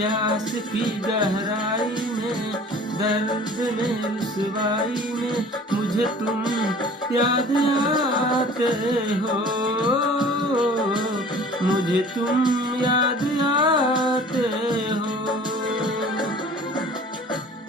प्यास की गहराई में, दर्द में रुसवाई में मुझे तुम याद आते हो, मुझे तुम याद आते हो।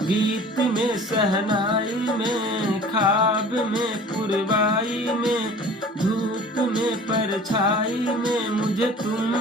गीत में सहनाई में, ख्वाब में पुरवाई में, धूप में परछाई में मुझे तुम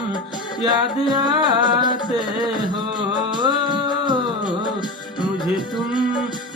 याद आते हो, मुझे तुम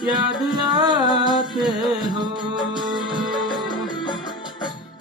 याद आते हो।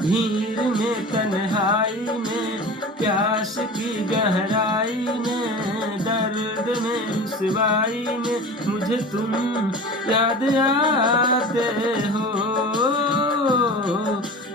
भीड़ में तन्हाई में, प्यास की गहराई में, दर्द में रुसवाई में मुझे तुम याद आते हो,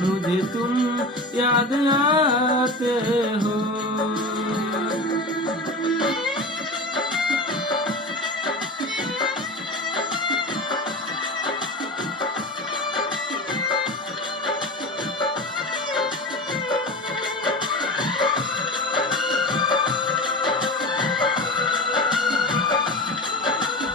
मुझे तुम याद आते हो।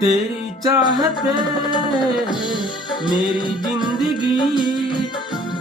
तेरी चाहते मेरी जिंदगी,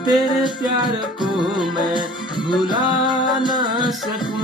तेरे प्यार को मैं भुला ना सकूं।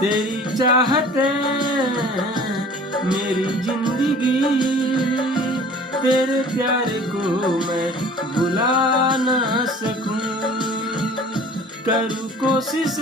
तेरी चाहते मेरी जिंदगी, तेरे प्यार को मैं भुला ना सकूं। करूँ कोशिश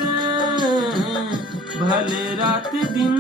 भले रात दिन,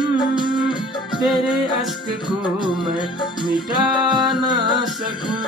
तेरे अश्क को मैं मिटा ना सकूं।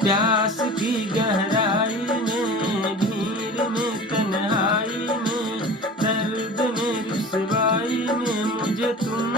प्यास की गहराई में, भीड़ में तन्हाई में, दर्द में रुसवाई में मुझे तुम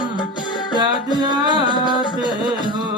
याद आते हो,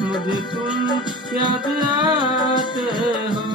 मुझे तुम याद आते हो।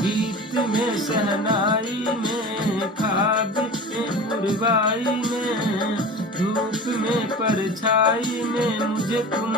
गीत में सहनाई में, ख्वाब में पुरवाई में, धूप में परछाई में मुझे तुम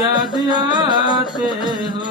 याद आते हो,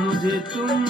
मुझे तुम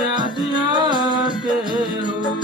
याद आते हो।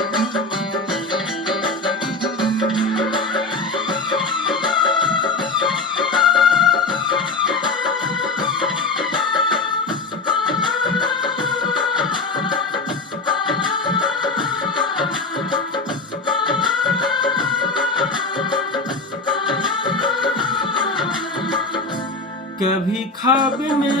कभी ख्वाब में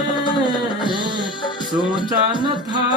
सोचा न था,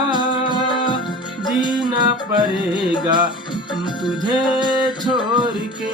जीना पड़ेगा तुझे छोड़ के।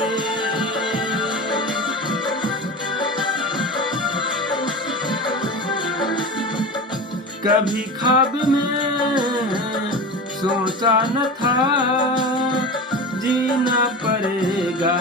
कभी ख्वाब में सोचा न था, जीना पड़ेगा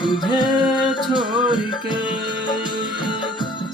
तुझे छोड़ के।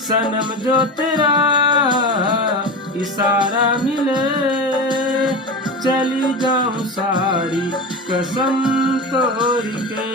सनम जो तेरा इशारा मिले, चली जाऊं सारी कसम तोड़ के।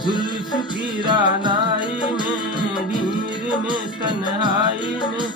जुल्फ की रानाई में, भीड़ में तन्हाई में,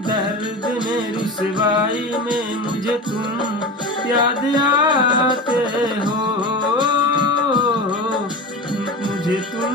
दर्द में रुसवाई में मुझे तुम याद आते हो, मुझे तुम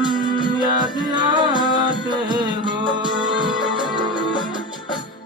याद आते हो।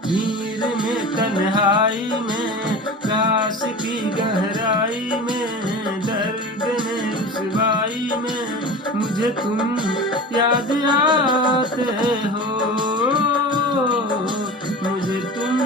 भीड़ में तन्हाई में, प्यास की गहराई में, दर्द में रुसवाई में मुझे तुम याद आते हो, मुझे तुम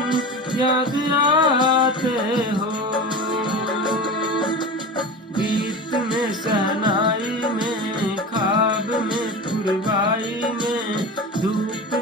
याद आते हो। गीत में सहनाई में, ख्वाब में पुरवाई में, धूप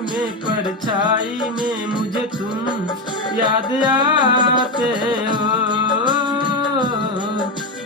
में मुझे तुम याद आते हो,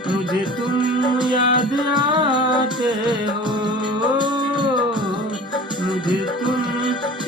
मुझे तुम याद आते हो, मुझे तुम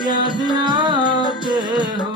याद आते हो,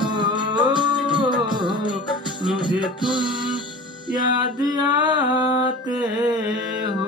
मुझे तुम याद आते हो।